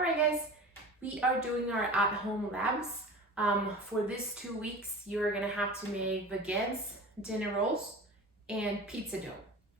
All right, guys, we are doing our at-home labs. For these 2 weeks, you're gonna have to make baguettes, dinner rolls, and pizza dough.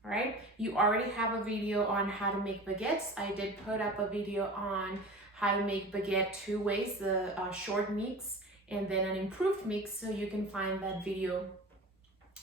All right, you already have a video on how to make baguettes. I did put up a video on how to make baguette 2 ways, the short mix and then an improved mix, so you can find that video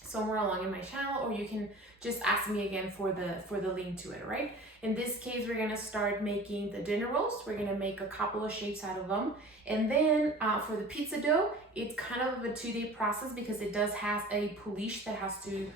somewhere along in my channel, or you can just ask me again for the link to it. Right, in this case, we're gonna start making the dinner rolls. We're gonna make a couple of shapes out of them, and then for the pizza dough, it's kind of a 2-day process because it does have a pouliche that has to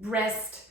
rest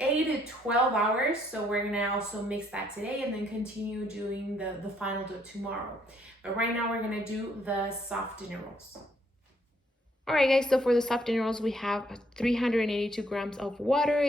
8 to 12 hours. So we're gonna also mix that today and then continue doing the final dough tomorrow. But right now we're gonna do the soft dinner rolls. All right, guys, so for the soft dinner rolls, we have 382 grams of water.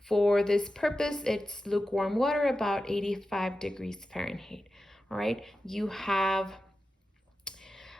For this purpose, it's lukewarm water, about 85 degrees Fahrenheit. All right, you have,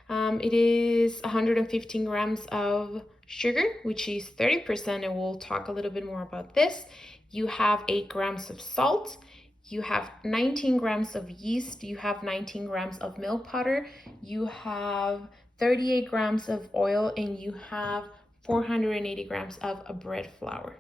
it is 115 grams of sugar, which is 30%, and we'll talk a little bit more about this. You have 8 grams of salt. You have 19 grams of yeast. You have 19 grams of milk powder. You have 38 grams of oil, and you have 480 grams of bread flour.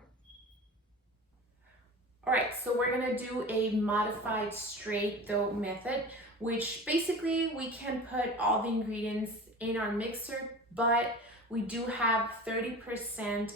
All right, so we're gonna do a modified straight dough method, which basically we can put all the ingredients in our mixer, but we do have 30%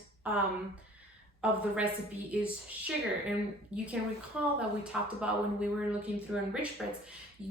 of the recipe is sugar. And you can recall that we talked about when we were looking through Enriched breads,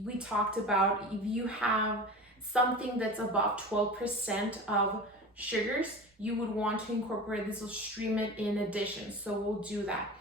we talked about if you have something that's above 12% of sugars, you would want to incorporate this or stream it in addition. So we'll do that.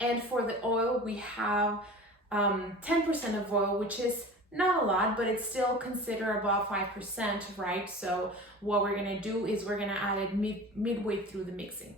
And for the oil, we have 10% of oil, which is not a lot, but it's still considered above 5%, right? So what we're gonna do is we're gonna add it midway through the mixing.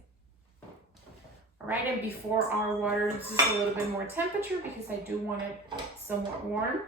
All right, and before our water loses a little bit more temperature, because I do want it somewhat warm,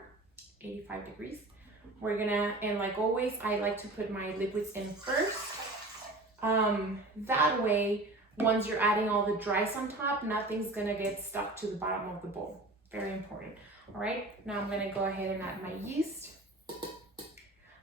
85 degrees, we're gonna, and like always, I like to put my liquids in first. That way, once you're adding all the dries on top, nothing's gonna get stuck to the bottom of the bowl. Very important. All right, now I'm gonna go ahead and add my yeast.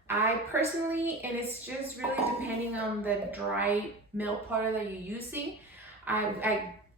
I personally, and it's just really depending on the dry milk powder that you're using,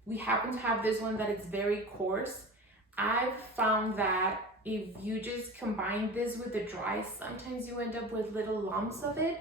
we happen to have this one that is very coarse. I've found that if you just combine this with the dry, sometimes you end up with little lumps of it.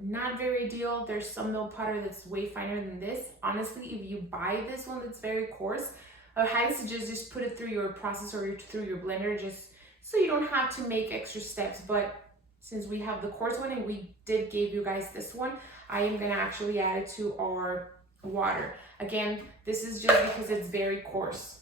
Not very ideal. There's some milk powder that's way finer than this. Honestly, if you buy this one that's very coarse, I highly suggest just put it through your processor or through your blender, just so you don't have to make extra steps. But since we have the coarse one and we did give you guys this one, I am gonna actually add it to our water. Again, this is just because it's very coarse.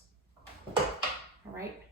All right.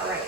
All right.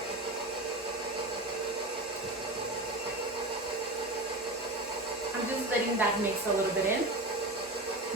I'm just letting that mix a little bit in.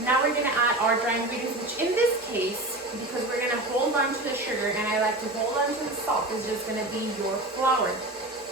Now we're gonna add our dry ingredients, which in this case, because we're gonna hold on to the sugar and I like to hold on to the salt, is just gonna be your flour,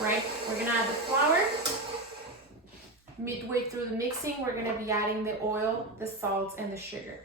right? We're gonna add the flour. Midway through the mixing, we're gonna be adding the oil, the salt, and the sugar.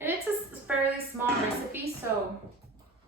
And it's a fairly small recipe, so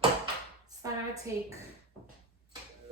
it's not gonna take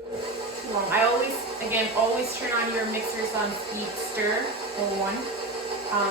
too long. I always turn on your mixers on speed stir or 1.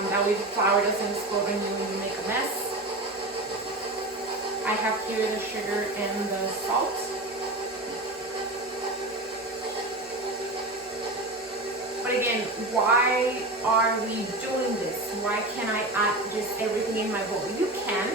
That way the flour doesn't explode when you make a mess. I have here the sugar and the salt. But again, why are we doing this? Why can't I add just everything in my bowl? You can.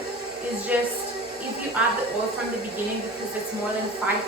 It's just if you add the oil from the beginning, because it's more than 5%.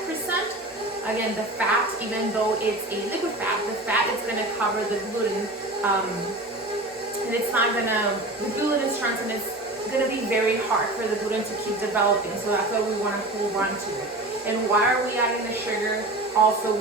Again, the fat, even though it's a liquid fat, the fat is going to cover the gluten, and it's not going to, the gluten is trans, and it's going to be very hard for the gluten to keep developing. So that's why we want to hold on to it. And why are we adding the sugar? Also,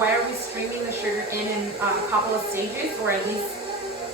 why are we streaming the sugar in a couple of stages, or at least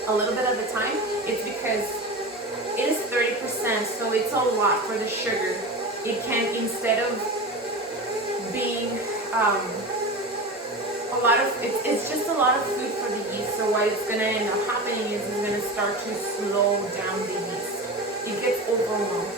a little bit at a time? It's because it is 30%, so it's a lot for the sugar. It can, instead of being it's just a lot of food for the yeast. So what it's gonna end up happening is it's gonna start to slow down the yeast. It gets overwhelmed.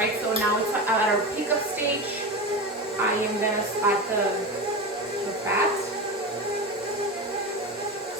right? So now it's at our pickup stage. I am gonna add the fat.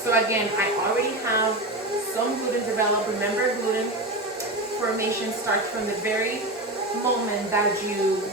So again, I already have some gluten developed. Remember, gluten formation starts from the very moment that you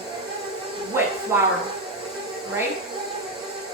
wet flour, right?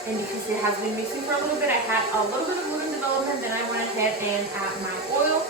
And because it has been mixing for a little bit, I had a little bit of gluten development, then I went ahead and add my oil.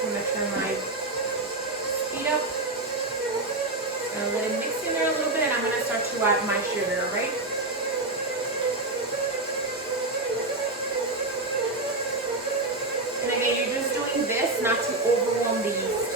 I'm gonna turn my speed up. I'm gonna let it mix in there a little bit, and I'm gonna start to add my sugar, right? And again, you're just doing this not to overwhelm the yeast.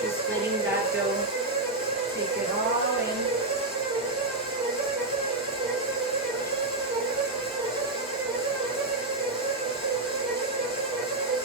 Just letting that dough take it all in.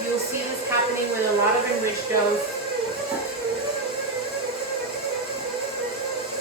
You'll see this happening with a lot of enriched doughs.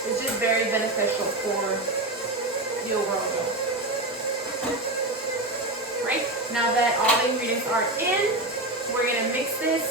It's just very beneficial for the overall dough. Right? Now that all the ingredients are in, we're gonna mix this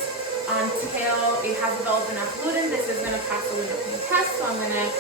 until it has developed enough gluten. This is gonna pass the window test, so I'm gonna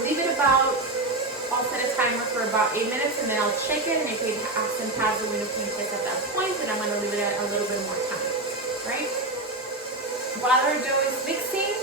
leave it about, I'll set a timer for about 8 minutes, and then I'll check it, and if it hasn't passed the window test at that point, then I'm gonna leave it at a little bit more time, right? While our dough is mixing,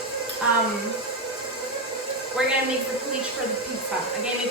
we're gonna make the pouliche for the pizza. Again,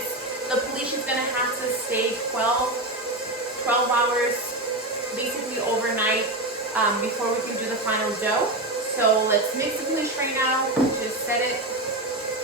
the pouliche is gonna have to stay 12 hours, basically overnight, before we can do the final dough. So let's mix the pouliche right now. Just set it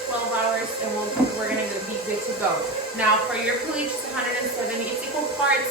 12 hours, and we're gonna be good to go. Now for your pouliche, it's 170. It's equal parts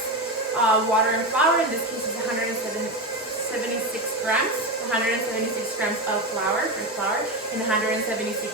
water and flour. In this case, it's 176 grams. 176 grams of flour, and 176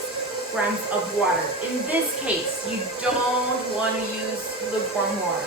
grams of water. In this case, you don't want to use lukewarm water.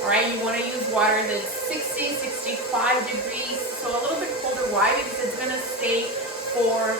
All right, you want to use water that's 60, 65 degrees, so a little bit colder. Why? Because it's going to stay for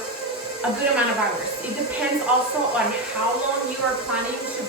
a good amount of hours. It depends also on how long you are planning to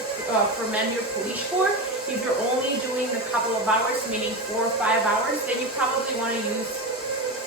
ferment your pouliche for. If you're only doing a couple of hours, meaning 4 or 5 hours, then you probably want to use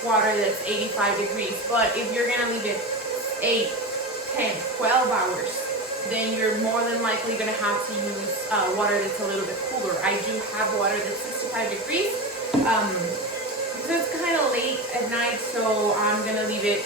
water that's 85 degrees. But if you're going to leave it 8, 10, 12 hours, then you're more than likely going to have to use water that's a little bit cooler. I do have water that's 65 degrees. So it's kind of late at night, so I'm going to leave it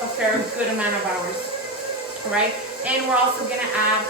a fair good amount of hours. All right? And we're also going to add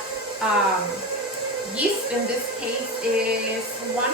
yeast. In this case is 1.5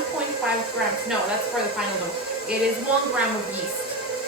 grams. No, that's for the final dough. It is 1 gram of yeast.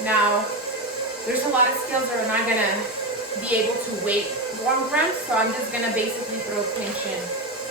Now, there's a lot of scales that are not going to be able to weigh 1 gram, so I'm just gonna basically throw a pinch in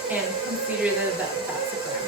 and consider that that's a gram.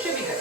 Should be good.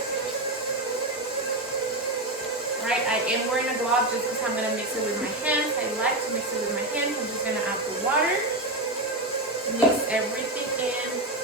Alright, I am wearing a glove just because I'm gonna mix it with my hands. I like to mix it with my hands. I'm just gonna add the water, mix everything in.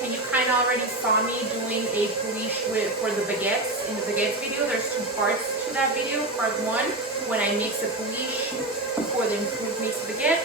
And you kind of already saw me doing a pouliche for the baguettes. In the baguettes video, there's 2 parts to that video. Part 1, when I mix a pouliche for the improved mixed baguette.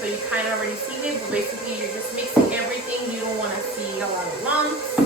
So you kind of already seen it, but basically you're just mixing everything. You don't want to see a lot of lumps.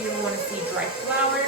You don't want to see dry flour.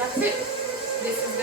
That's it. This is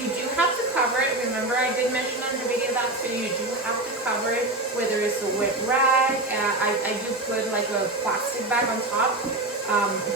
you do have to cover it. Remember, I did mention on the video that too, you do have to cover it, whether it's a wet rag. I do put like a plastic bag on top,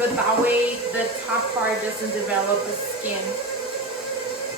but that way the top part doesn't develop a skin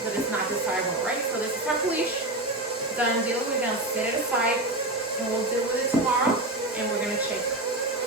that is not desirable, right? So this is our pouliche. Done deal. We're gonna set it aside, and we'll deal with it tomorrow, and we're gonna check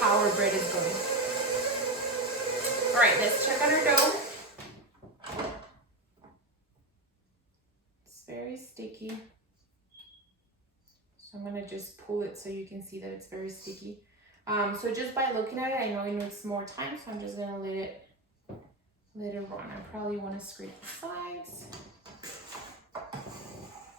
how our bread is going. All right, let's check on our dough. Very sticky, so I'm gonna just pull it so you can see that it's very sticky. So just by looking at it, I know it needs more time, so I'm just gonna let it run. I probably want to scrape the sides.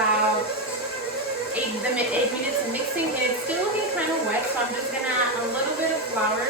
about 8 minutes of mixing, and it's still looking kind of wet, so I'm just gonna add a little bit of flour.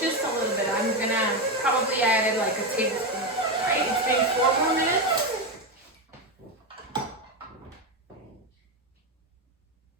Just a little bit. I'm gonna probably add like a tablespoon. All right, it's been 4 more minutes.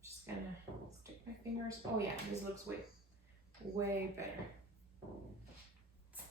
Just gonna stick my fingers. Oh yeah, this looks way better.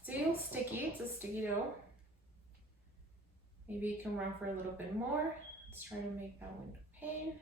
Still sticky. It's a sticky dough. Maybe you can run for a little bit more. Let's try to make that window pane.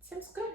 Seems good.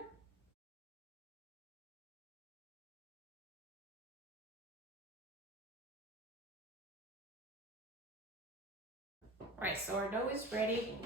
All right, so our dough is ready.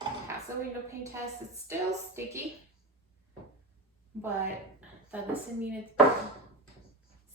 Pass the window pane test. It's still sticky, but that doesn't mean it's bad.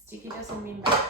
Sticky doesn't mean bad.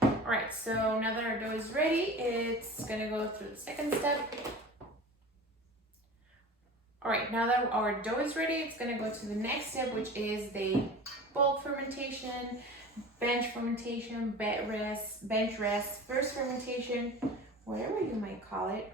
All right, so now that our dough is ready, it's gonna go through the second step. All right, now that our dough is ready, it's gonna go to the next step, which is the bulk fermentation, bench fermentation, bench rest, first fermentation, whatever you might call it.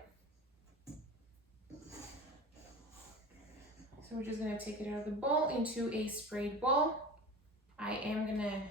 So we're just gonna take it out of the bowl into a sprayed bowl. I am gonna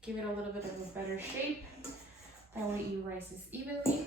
give it a little bit of a better shape. That way it rises evenly.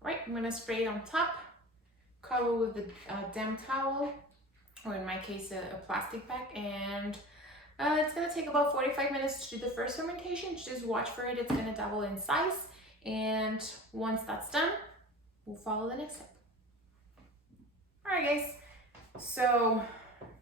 All right, I'm gonna spray it on top, cover with a damp towel, or in my case, a plastic bag, and it's gonna take about 45 minutes to do the first fermentation. Just watch for it, it's gonna double in size. And once that's done, we'll follow the next step. All right, guys. So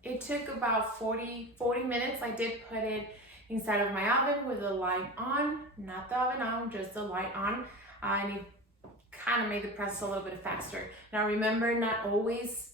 it took about 40 minutes. I did put it inside of my oven with the light on, not the oven on, just the light on. And it kind of made the process a little bit faster. Now remember, not always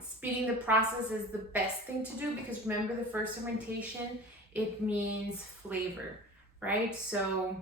speeding the process is the best thing to do, because remember, the first fermentation, it means flavor, right? So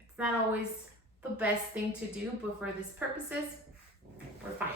it's not always the best thing to do, but for these purposes, we're fine.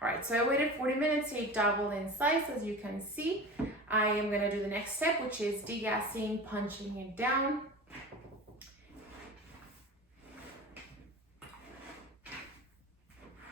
All right, so I waited 40 minutes, it doubled in size, as you can see. I am gonna do the next step, which is degassing, punching it down.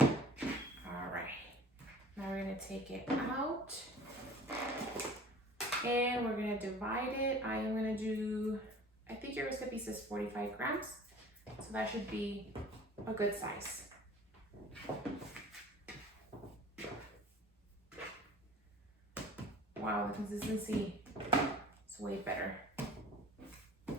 All right, now we're gonna take it out and we're gonna divide it. I am gonna do, I think your recipe says 45 grams, so that should be a good size. Wow, the consistency is way better.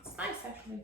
It's nice, actually.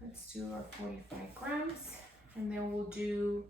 Let's do our 45 grams, and then we'll do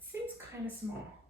seems kind of small.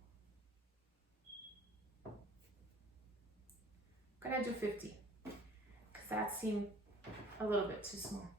I'm gonna do 50 because that seemed a little bit too small.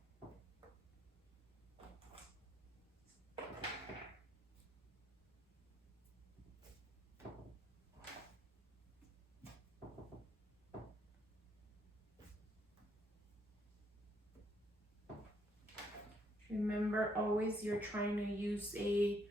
Remember, always you're trying to use a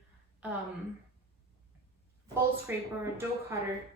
bowl scraper, a dough cutter,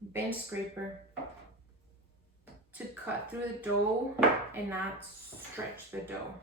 bench scraper to cut through the dough and not stretch the dough.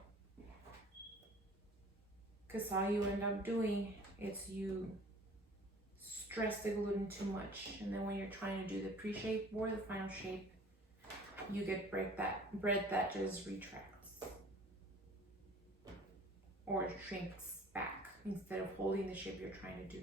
Because all you end up doing is you stress the gluten too much, and then when you're trying to do the pre-shape or the final shape, you get bread that just retracts or shrinks back instead of holding the shape you're trying to do.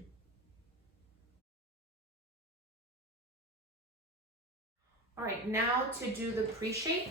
All right, now to do the pre-shape.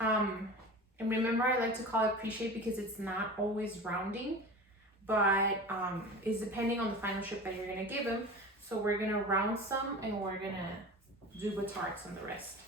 And remember, I like to call it pre-shape because it's not always rounding, but it's depending on the final shape that you're gonna give them. So we're gonna round some and we're gonna do batards on the rest.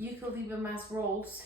You could leave them as rolls,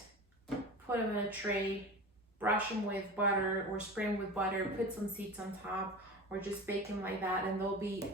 put them in a tray, brush them with butter or spray them with butter, put some seeds on top, or just bake them like that, and they'll be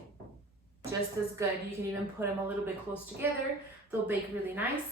just as good. You can even put them a little bit close together. They'll bake really nice.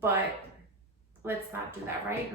But let's not do that, right?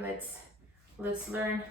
Let's learn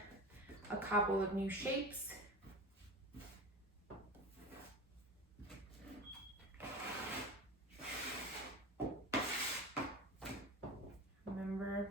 a couple of new shapes. Remember,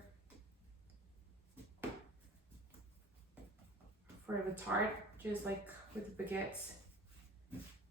for the tart, just like with the baguettes,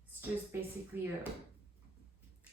it's just basically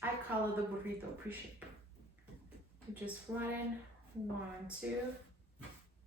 I call it the burrito pre-shape. You just flatten, 1, 2,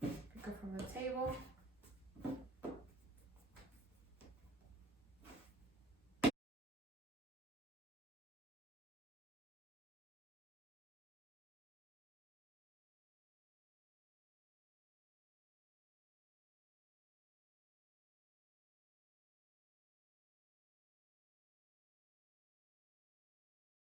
pick up from the table.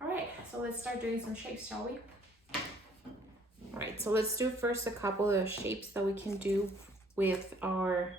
All right, so let's start doing some shapes, shall we? All right, so let's do first a couple of shapes that we can do with our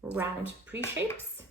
round pre-shapes.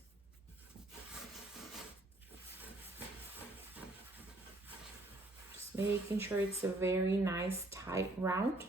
Just making sure it's a very nice tight round.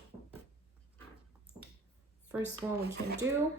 First one we can do.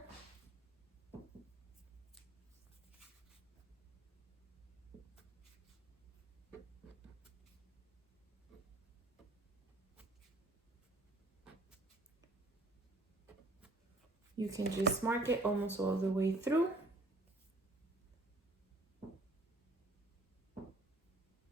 You can just mark it almost all the way through.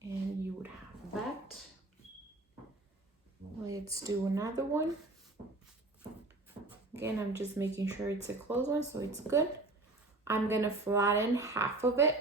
And you would have that. Let's do another one. Again, I'm just making sure it's a closed one, so it's good. I'm gonna flatten half of it.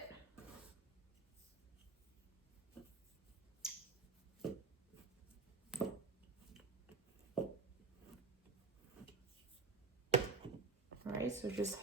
All right, so just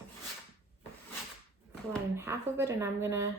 flatten half of it, and I'm gonna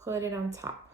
put it on top.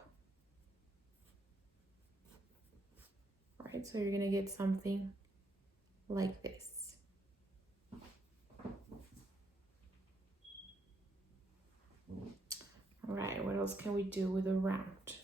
All right, so you're gonna get something like this. All right, what else can we do with a round?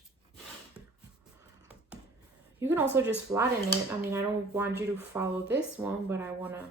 You can also just flatten it. I mean, I don't want you to follow this one, but I want to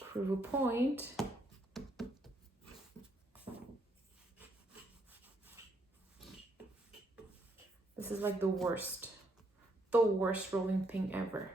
prove a point. This is like the worst rolling thing ever.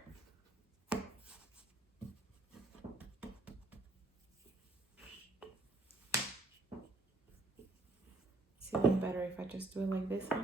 It's even better if I just do it like this, huh?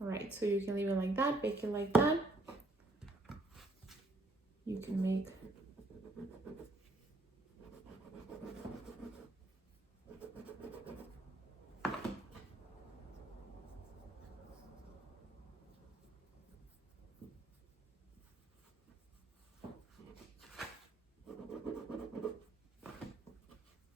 All right, so you can leave it like that, bake it like that. You can make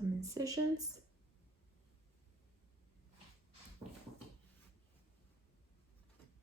some incisions.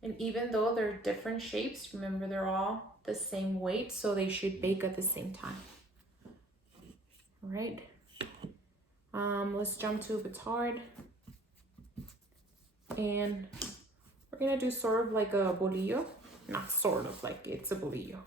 And even though they're different shapes, remember they're all the same weight, so they should bake at the same time. All right. Let's jump to a petard. And we're gonna do sort of like a bolillo. Not sort of, like it's a bolillo.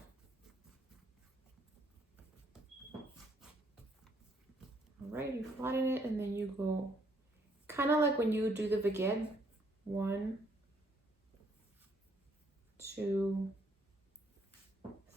All right, you flatten it and then you go kind of like when you do the baguette. 1, 2,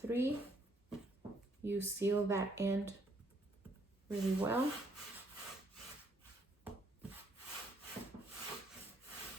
3. You seal that end really well.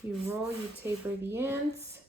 You roll, you taper the ends.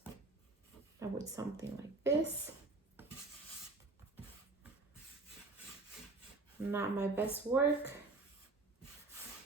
That would something like this. Not my best work.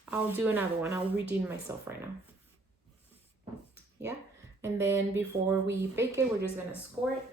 I'll do another one. I'll redeem myself right now. Yeah, and then before we bake it, we're just gonna score it.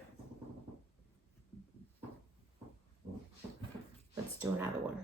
Let's do another one.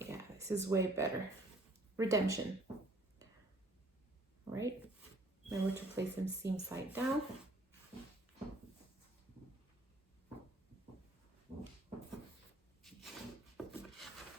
Yeah, this is way better. Redemption. All right, remember to place them seam side down.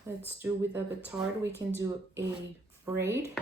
Let's do with the batard, we can do a braid.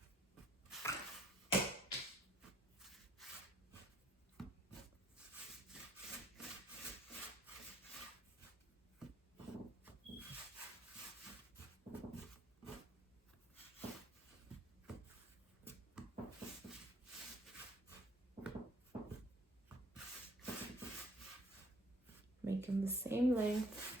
Make them the same length.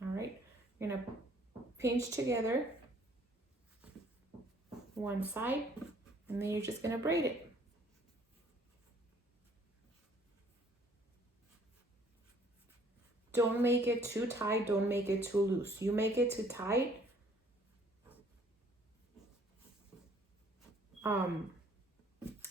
All right, you're gonna pinch together one side, and then you're just gonna braid it. Don't make it too tight, don't make it too loose. You make it too tight,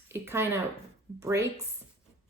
it kind of breaks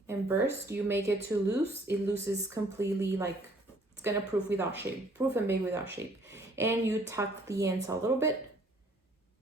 and bursts. You make it too loose, it loses completely, like it's gonna proof without shape, proof and bake without shape. And you tuck the ends a little bit,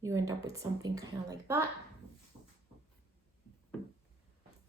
you end up with something kind of like that.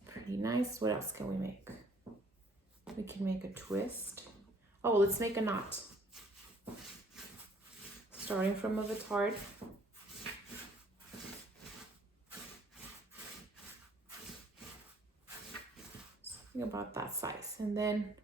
Pretty nice. What else can we make? We can make a twist. Oh, let's make a knot. Starting from a batard. Something about that size. And then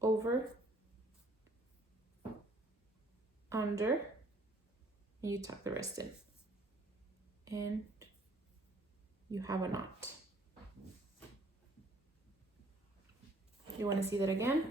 over, under, and you tuck the rest in. And you have a knot. You want to see that again?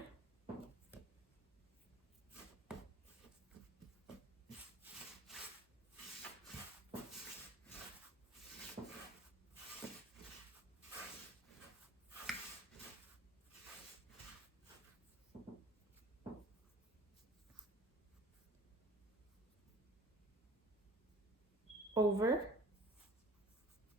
Over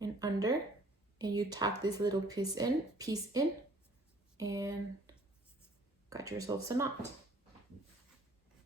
and under, and you tuck this little piece in, and got yourselves a knot.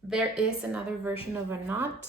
There is another version of a knot.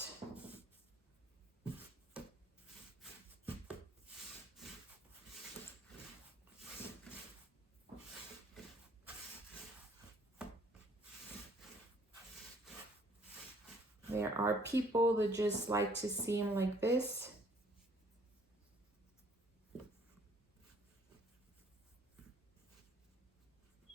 There are people that just like to seam like this.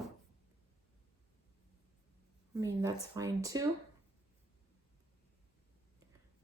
I mean, that's fine too.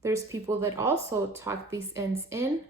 There's people that also tuck these ends in.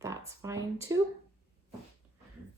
That's fine too.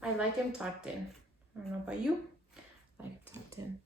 I like them tucked in. I don't know about you. I like tucked in.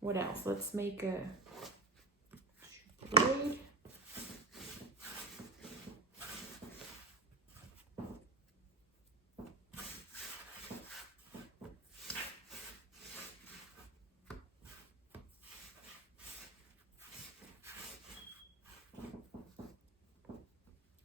What else? Let's make a braid.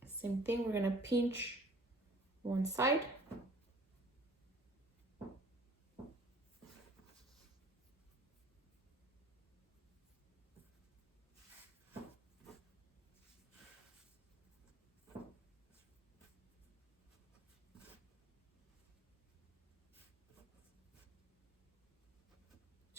Same thing, we're gonna pinch one side.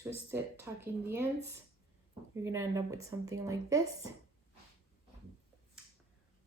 twist it, tucking the ends. You're gonna end up with something like this.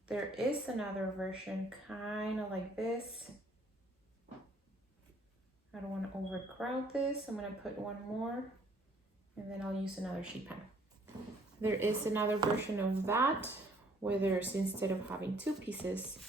There is another version kind of like this. I don't want to overcrowd this. I'm gonna put one more and then I'll use another sheet pan. There is another version of that where there's, instead of having two pieces,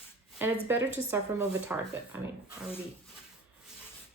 and it's better to start from a Vitar, but I mean, I already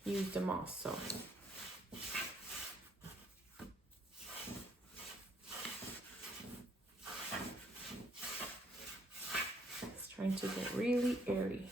used them all, so. It's trying to get really airy,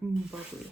bubbly.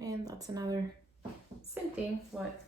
And that's another same thing, but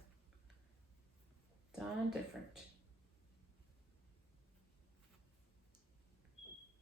done different.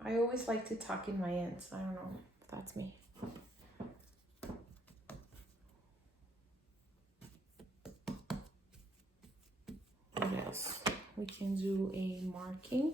I always like to tuck in my ends. I don't know if that's me. What else? We can do a marking.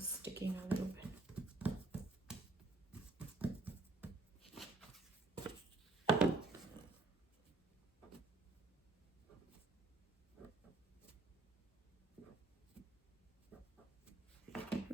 Sticking a little bit.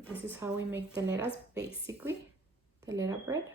This is how we make teleras, basically. Telera bread.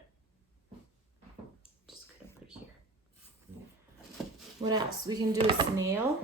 Just gonna put here. What else? We can do a snail.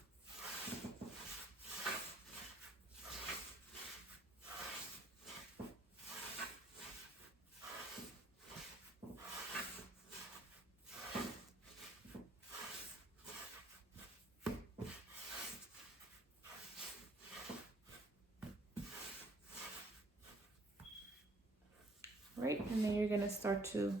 Right, and then you're gonna start to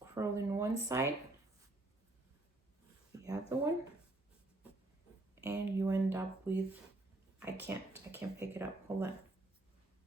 curl in one side, the other one, and you end up with, I can't pick it up, hold on.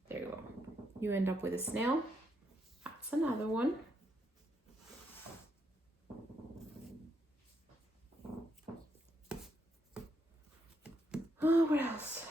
There you go. You end up with a snail. That's another one. Oh, what else?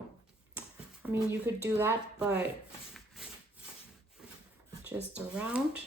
I mean, you could do that, but just around.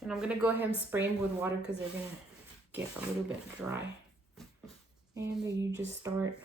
And I'm gonna go ahead and spray them with water because they're gonna get a little bit dry. And then you just start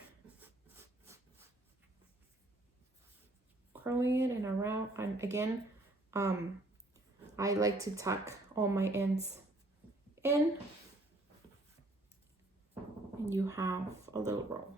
curling it and around. And again, I like to tuck all my ends in, and you have a little roll.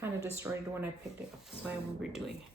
Kind of destroyed it when I picked it up, so I will be redoing it.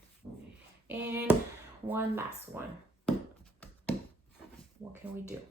And one last one. What can we do?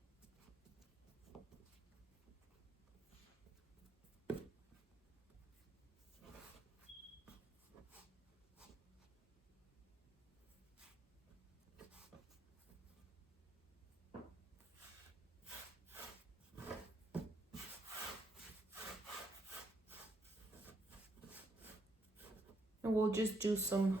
and we'll just do some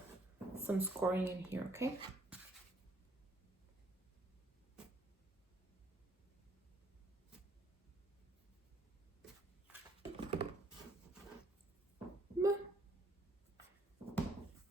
scoring in here, okay?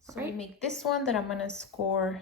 So we make this one that I'm gonna score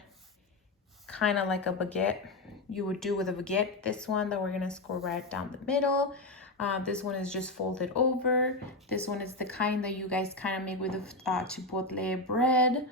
kind of like a baguette you would do with a baguette. This one that we're gonna score right down the middle. This one is just folded over. This one is the kind that you guys kind of make with chipotle bread.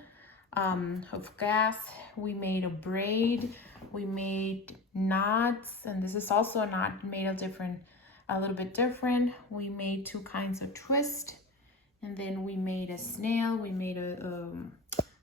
Of gas, we made a braid, we made knots, and this is also a knot made a little bit different. We made two kinds of twist, and then we made a snail. We made a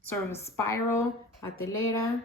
sort of a spiral, a telera.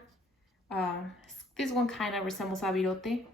This one kind of resembles a virote,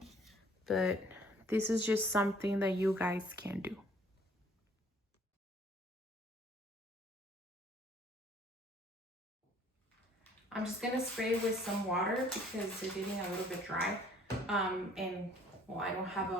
but this is just something that you guys can do. I'm just gonna spray with some water because they're getting a little bit dry. And well, I don't have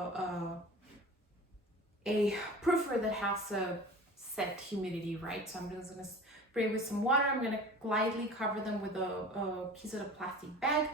a proofer that has a set humidity, right? So I'm just gonna spray with some water. I'm gonna lightly cover them with a piece of a plastic bag.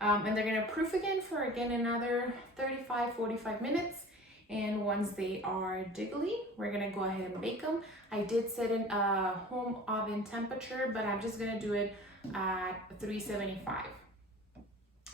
And they're gonna proof again for another 35-45 minutes. And once they are jiggly, we're gonna go ahead and bake them. I did set in a home oven temperature, but I'm just gonna do it at 375.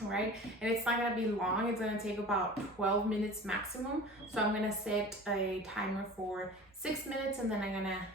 All right, and it's not gonna be long. It's gonna take about 12 minutes maximum. So I'm gonna set a timer for 6 minutes, and then I'm gonna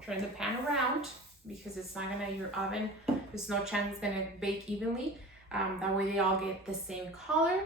turn the pan around because it's not gonna, your oven, there's no chance it's gonna bake evenly. That way they all get the same color.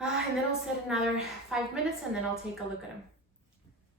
And then I'll set another 5 minutes, and then I'll take a look at them.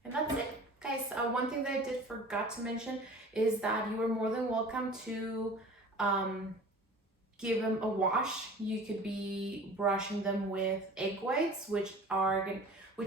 And that's it, guys. One thing that I did forgot to mention is that you are more than welcome to give them a wash. You could be brushing them with egg whites, which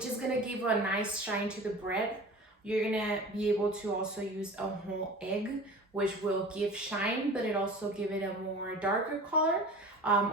is gonna give a nice shine to the bread. You're gonna be able to also use a whole egg, which will give shine, but it also give it a more darker color.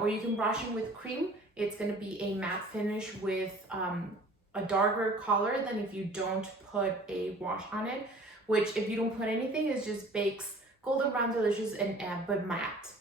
Or you can brush them with cream. It's gonna be a matte finish with a darker color than if you don't put a wash on it, which if you don't put anything, it just bakes golden brown delicious and but matte.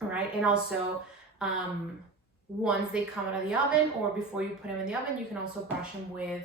All right, and also once they come out of the oven or before you put them in the oven, you can also brush them with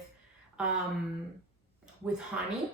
honey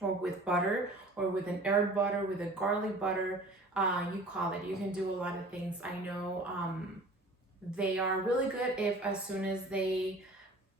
or with butter or with an herb butter, with a garlic butter, you call it. You can do a lot of things. I know they are really good if as soon as they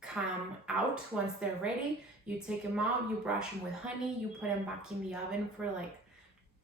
come out, once they're ready, you take them out, you brush them with honey, you put them back in the oven for like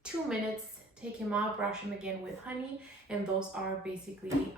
2 minutes, take them out, brush them again with honey, and those are basically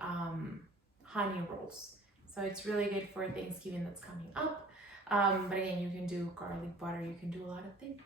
honey rolls. So it's really good for Thanksgiving that's coming up. But again, you can do garlic butter, you can do a lot of things.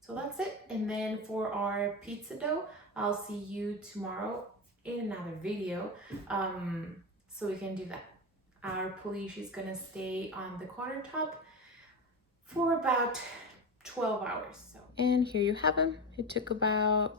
So that's it. And then for our pizza dough, I'll see you tomorrow in another video. So we can do that. Our polish is gonna stay on the countertop for about 12 hours. So. And here you have them. It took about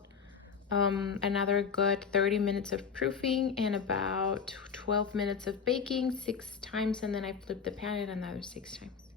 another good 30 minutes of proofing and about 12 minutes of baking 6 times, and then I flipped the pan another 6 times.